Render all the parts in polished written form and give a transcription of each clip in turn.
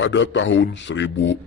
Pada tahun 1401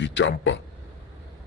di Campa,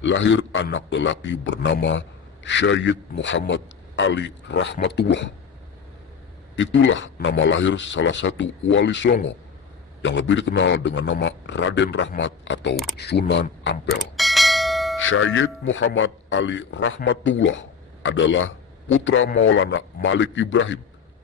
lahir anak lelaki bernama Syed Muhammad Ali Rahmatullah. Itulah nama lahir salah satu wali Songo yang lebih dikenal dengan nama Raden Rahmat atau Sunan Ampel. Syed Muhammad Ali Rahmatullah adalah putra Maulana Malik Ibrahim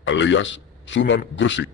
alias Sunan Gresik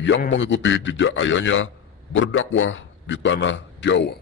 yang mengikuti jejak ayahnya berdakwah di tanah Jawa.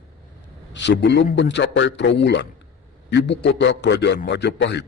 Sebelum mencapai Trowulan, ibu kota kerajaan Majapahit,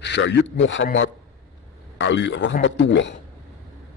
Syed Muhammad Ali Rahmatullah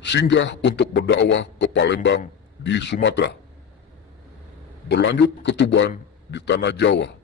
singgah untuk berdakwah ke Palembang di Sumatera. Berlanjut ke Tuban di tanah Jawa.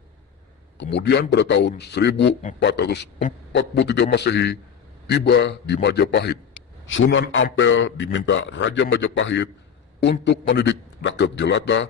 Kemudian pada tahun 1443 Masehi tiba di Majapahit. Sunan Ampel diminta Raja Majapahit untuk mendidik rakyat jelata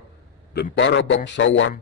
dan para bangsawan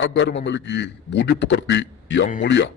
agar memiliki budi pekerti yang mulia.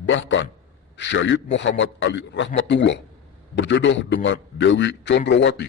Bahkan, Syed Muhammad Ali Rahmatullah berjodoh dengan Dewi Condrowati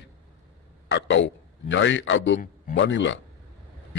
atau Nyai Ageng Manila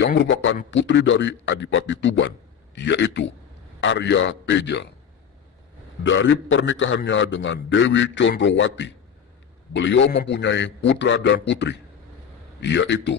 yang merupakan putri dari Adipati Tuban, yaitu Arya Teja. Dari pernikahannya dengan Dewi Condrowati, beliau mempunyai putra dan putri, yaitu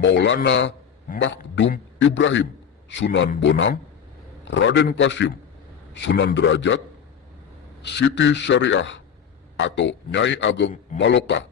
Maulana Makdum Ibrahim Sunan Bonang, Raden Kasim Sunan Derajat, Siti Syariah atau Nyai Ageng Maloka,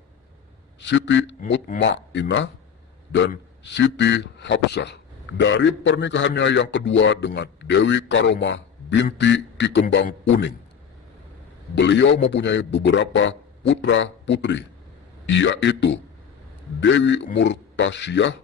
Siti Mutmainah, dan Siti Hafsah. Dari pernikahannya yang kedua dengan Dewi Karomah binti Ki Kembang Kuning, beliau mempunyai beberapa putra-putri, yaitu Dewi Murtasyah,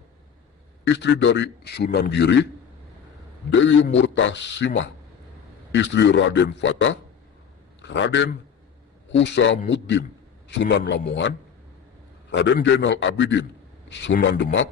istri dari Sunan Giri, Dewi Murtasimah, istri Raden Fatah, Raden Husamuddin Sunan Lamongan, Raden Jainal Abidin Sunan Demak,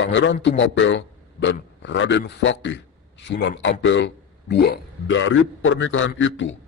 Pangeran Tumapel, dan Raden Fakih Sunan Ampel II. Dari pernikahan itu,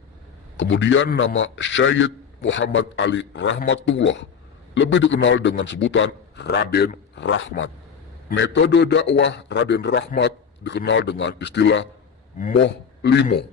kemudian nama Syed Muhammad Ali Rahmatullah lebih dikenal dengan sebutan Raden Rahmat. Metode dakwah Raden Rahmat dikenal dengan istilah Moh Limo.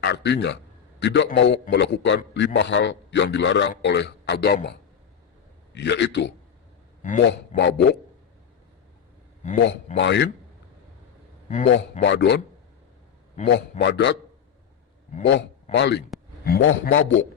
Artinya, tidak mau melakukan 5 hal yang dilarang oleh agama, yaitu moh mabok, moh main, moh madon, moh madat, moh maling. Moh mabok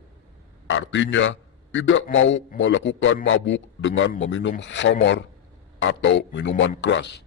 artinya tidak mau melakukan mabuk dengan meminum khamar atau minuman keras.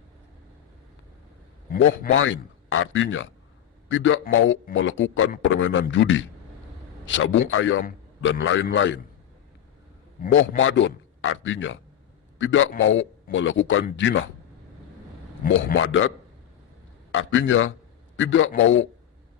Moh main artinya tidak mau melakukan permainan judi, sabung ayam, dan lain-lain. Moh madon artinya tidak mau melakukan jinah. Moh madat artinya tidak mau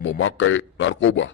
memakai narkoba.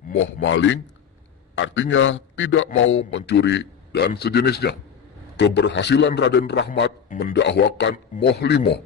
Moh maling artinya tidak mau mencuri dan sejenisnya. Keberhasilan Raden Rahmat mendakwakan Moh Limo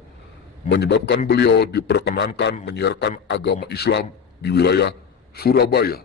menyebabkan beliau diperkenankan menyiarkan agama Islam di wilayah Surabaya,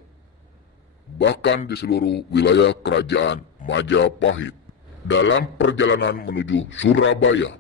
bahkan di seluruh wilayah kerajaan Majapahit. Dalam perjalanan menuju Surabaya,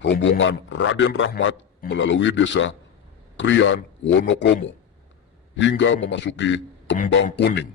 rombongan Raden Rahmat melalui desa Krian Wonokromo hingga memasuki Kembang Kuning.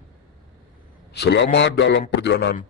Selama dalam perjalanan,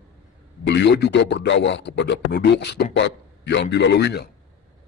beliau juga berdakwah kepada penduduk setempat yang dilaluinya.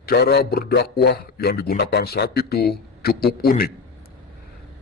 Cara berdakwah yang digunakan saat itu cukup unik,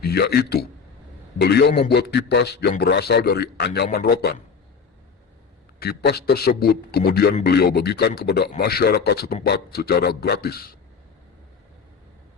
yaitu beliau membuat kipas yang berasal dari anyaman rotan. Kipas tersebut kemudian beliau bagikan kepada masyarakat setempat secara gratis.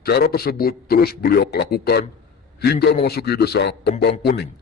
Cara tersebut terus beliau lakukan hingga memasuki desa Kembang Kuning,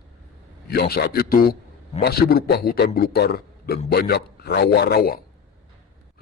yang saat itu masih berupa hutan belukar dan banyak rawa-rawa.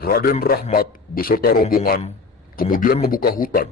Raden Rahmat beserta rombongan kemudian membuka hutan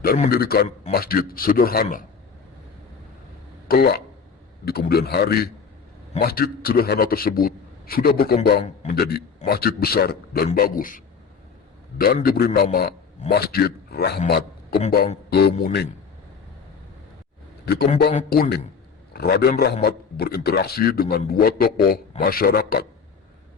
dan mendirikan masjid sederhana. Kelak, di kemudian hari, masjid sederhana tersebut sudah berkembang menjadi masjid besar dan bagus, dan diberi nama Masjid Rahmat Kembang Kemuning. Di Kembang Kuning, Raden Rahmat berinteraksi dengan 2 tokoh masyarakat,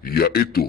yaitu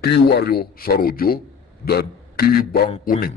Ki Waryo Sarojo dan Ki Bang Kuning.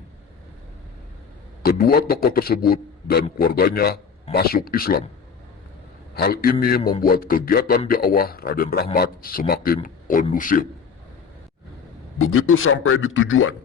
Kedua tokoh tersebut dan keluarganya masuk Islam. Hal ini membuat kegiatan dakwah Raden Rahmat semakin kondusif. Begitu sampai di tujuan,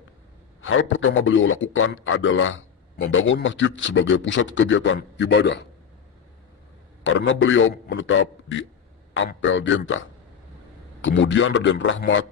hal pertama beliau lakukan adalah membangun masjid sebagai pusat kegiatan ibadah. Karena beliau menetap di Ampel Denta. Kemudian Raden Rahmat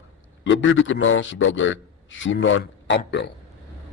lebih dikenal sebagai Sunan Ampel.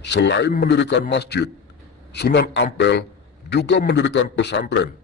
Selain mendirikan masjid, Sunan Ampel juga mendirikan pesantren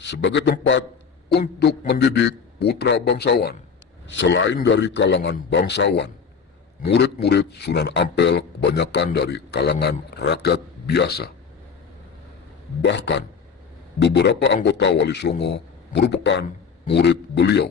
sebagai tempat untuk mendidik putra bangsawan. Selain dari kalangan bangsawan, murid-murid Sunan Ampel kebanyakan dari kalangan rakyat biasa. Bahkan, beberapa anggota Wali Songo merupakan murid beliau.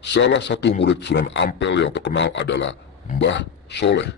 Salah satu murid Sunan Ampel yang terkenal adalah Mbah Soleh,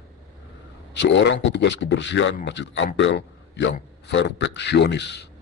seorang petugas kebersihan Masjid Ampel yang perfeksionis.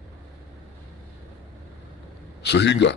Sehingga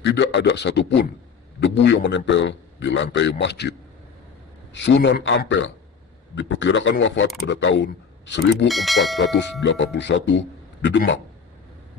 tidak ada satupun debu yang menempel di lantai masjid. Sunan Ampel diperkirakan wafat pada tahun 1481 di Demak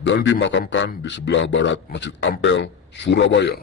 dan dimakamkan di sebelah barat Masjid Ampel, Surabaya.